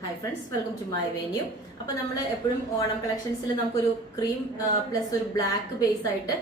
Hi friends, welcome to my venue. അപ്പൊ നമ്മൾ എപ്പോഴും ഓണം കളക്ഷൻസിൽ നമുക്കൊരു ക്രീം പ്ലസ് ഒരു ബ്ലാക്ക് ബേസ് ആയിട്ട്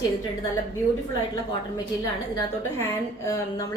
ചെയ്തിട്ടുണ്ട്. നല്ല ബ്യൂട്ടിഫുൾ ആയിട്ടുള്ള കോട്ടൺ മെറ്റീരിയൽ ആണ്. ഇതിനകത്തോട്ട് ഹാൻഡ് നമ്മൾ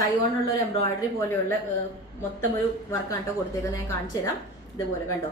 കൈകൊണ്ടുള്ള ഒരു എംബ്രോയിഡറി പോലെയുള്ള മൊത്തം ഒരു വർക്കാണ് കേട്ടോ കൊടുത്തേക്കുന്നത്. ഞാൻ കാണിച്ചു തരാം. ഇതുപോലെ കണ്ടോ,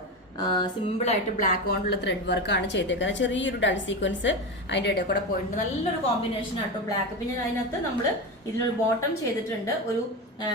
സിമ്പിൾ ആയിട്ട് ബ്ലാക്ക് കൊണ്ടുള്ള ത്രെഡ് വർക്കാണ് ചെയ്തേക്കുന്നത്. ചെറിയൊരു ഡൾ സീക്വൻസ് അതിന്റെ ഇടയിൽ കൂടെ പോയിട്ടുണ്ട്. നല്ലൊരു കോമ്പിനേഷൻ ആട്ടോ ബ്ലാക്ക്. പിന്നെ അതിനകത്ത് നമ്മൾ ഇതിനൊരു ബോട്ടം ചെയ്തിട്ടുണ്ട്. ഒരു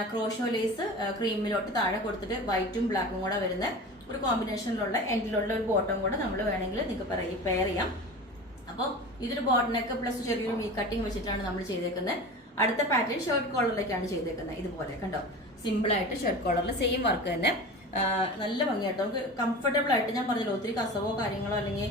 ക്രോഷോ ലേസ് ക്രീമിലോട്ട് താഴെ കൊടുത്തിട്ട് വൈറ്റും ബ്ലാക്കും കൂടെ വരുന്ന ഒരു കോമ്പിനേഷനിലുള്ള എൻഡിലുള്ള ഒരു ബോട്ടം കൂടെ നമ്മൾ വേണമെങ്കിൽ നിങ്ങൾക്ക് പെയർ ചെയ്യാം. അപ്പോൾ ഇതൊരു ബോട്ടനൊക്കെ പ്ലസ് ചെറിയൊരു മീ കട്ടിങ് വെച്ചിട്ടാണ് നമ്മൾ ചെയ്തേക്കുന്നത്. അടുത്ത പാറ്റേൺ ഷർട്ട് കോളറിലേക്കാണ് ചെയ്തേക്കുന്നത്. ഇതുപോലെ കണ്ടോ, സിമ്പിൾ ആയിട്ട് ഷർട്ട് കോളറിൽ സെയിം വർക്ക് തന്നെ. നല്ല ഭംഗിയാട്ടോ, നമുക്ക് കംഫർട്ടബിൾ ആയിട്ട്. ഞാൻ പറഞ്ഞല്ലോ, ഒത്തിരി കസവോ കാര്യങ്ങളോ അല്ലെങ്കിൽ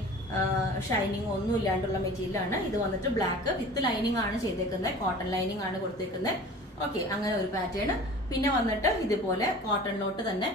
ഷൈനിങ്ങോ ഒന്നും ഇല്ലാണ്ടുള്ള മെറ്റീരിയലാണ്. ഇത് വന്നിട്ട് ബ്ലാക്ക് വിത്ത് ലൈനിങ് ആണ് ചെയ്തേക്കുന്നത്. കോട്ടൺ ലൈനിങ് ആണ് കൊടുത്തേക്കുന്നത്. ഓക്കെ, അങ്ങനെ ഒരു പാറ്റേൺ. പിന്നെ വന്നിട്ട് ഇതുപോലെ കോട്ടണിലോട്ട് തന്നെ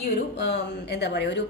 ഈ ഒരു എന്താ പറയുക, ഒരു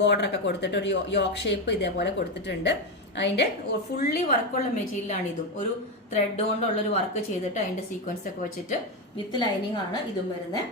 ബോർഡർ ഒക്കെ കൊടുത്തിട്ട് ഒരു യോക്ക് ഷേപ്പ് ഇതേപോലെ കൊടുത്തിട്ടുണ്ട്. അതിന്റെ ഫുള്ളി വർക്കുള്ള മെറ്റീരിയലാണ് ഇതും. ഒരു ത്രെഡ് കൊണ്ടുള്ളൊരു വർക്ക് ചെയ്തിട്ട് അതിന്റെ സീക്വൻസ് ഒക്കെ വെച്ചിട്ട് വിത്ത് ലൈനിങ് ആണ് ഇതും വരുന്നത്.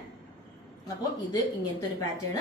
അപ്പം ഇത് ഇങ്ങനത്തെ ഒരു പാറ്റേൺ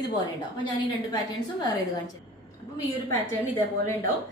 ഇതുപോലെ ഉണ്ടാവും. അപ്പൊ ഞാൻ ഈ രണ്ട് പാറ്റേൺസും വേറെ ഇത് കാണിച്ചു. അപ്പം ഈ ഒരു പാറ്റേൺ ഇതേപോലെ ഉണ്ടാവും.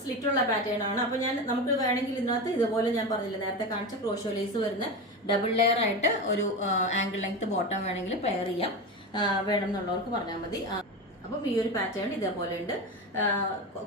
സ്ലിറ്റുള്ള പാറ്റേൺ ആണ്. അപ്പൊ നമുക്ക് വേണമെങ്കിൽ ഇതിനകത്ത് ഇതുപോലെ ഞാൻ പറഞ്ഞില്ല നേരത്തെ കാണിച്ച ക്രോഷോ ലേസ് വരുന്ന ഡബിൾ ലെയർ ആയിട്ട് ഒരു ആംഗിൾ ലെങ്ത് ബോട്ടം വേണമെങ്കിൽ പെയർ ചെയ്യാം. വേണം എന്നുള്ളവർക്ക് പറഞ്ഞാൽ മതി. അപ്പം ഈ ഒരു പാറ്റേൺ ഇതേപോലെ ഉണ്ട്.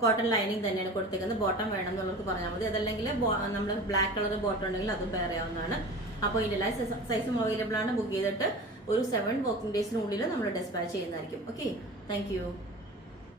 കോട്ടൺ ലൈനിങ് തന്നെയാണ് കൊടുത്തേക്കുന്നത്. ബോട്ടം വേണം എന്നുള്ളവർക്ക് പറഞ്ഞാൽ മതി. അതല്ലെങ്കിൽ നമ്മൾ ബ്ലാക്ക് കളർ ബോട്ടം ഉണ്ടെങ്കിൽ അതും പെയർ ചെയ്യാവുന്നതാണ്. അപ്പോൾ ഇതിന്റെ എല്ലാ സൈസും അവൈലബിൾ ആണ്. ബുക്ക് ചെയ്തിട്ട് ഒരു 7 വർക്കിംഗ് ഡേയ്സിനുള്ളിൽ നമ്മൾ ഡെസ്പാച്ച് ചെയ്യുന്നതായിരിക്കും. Okay, thank you.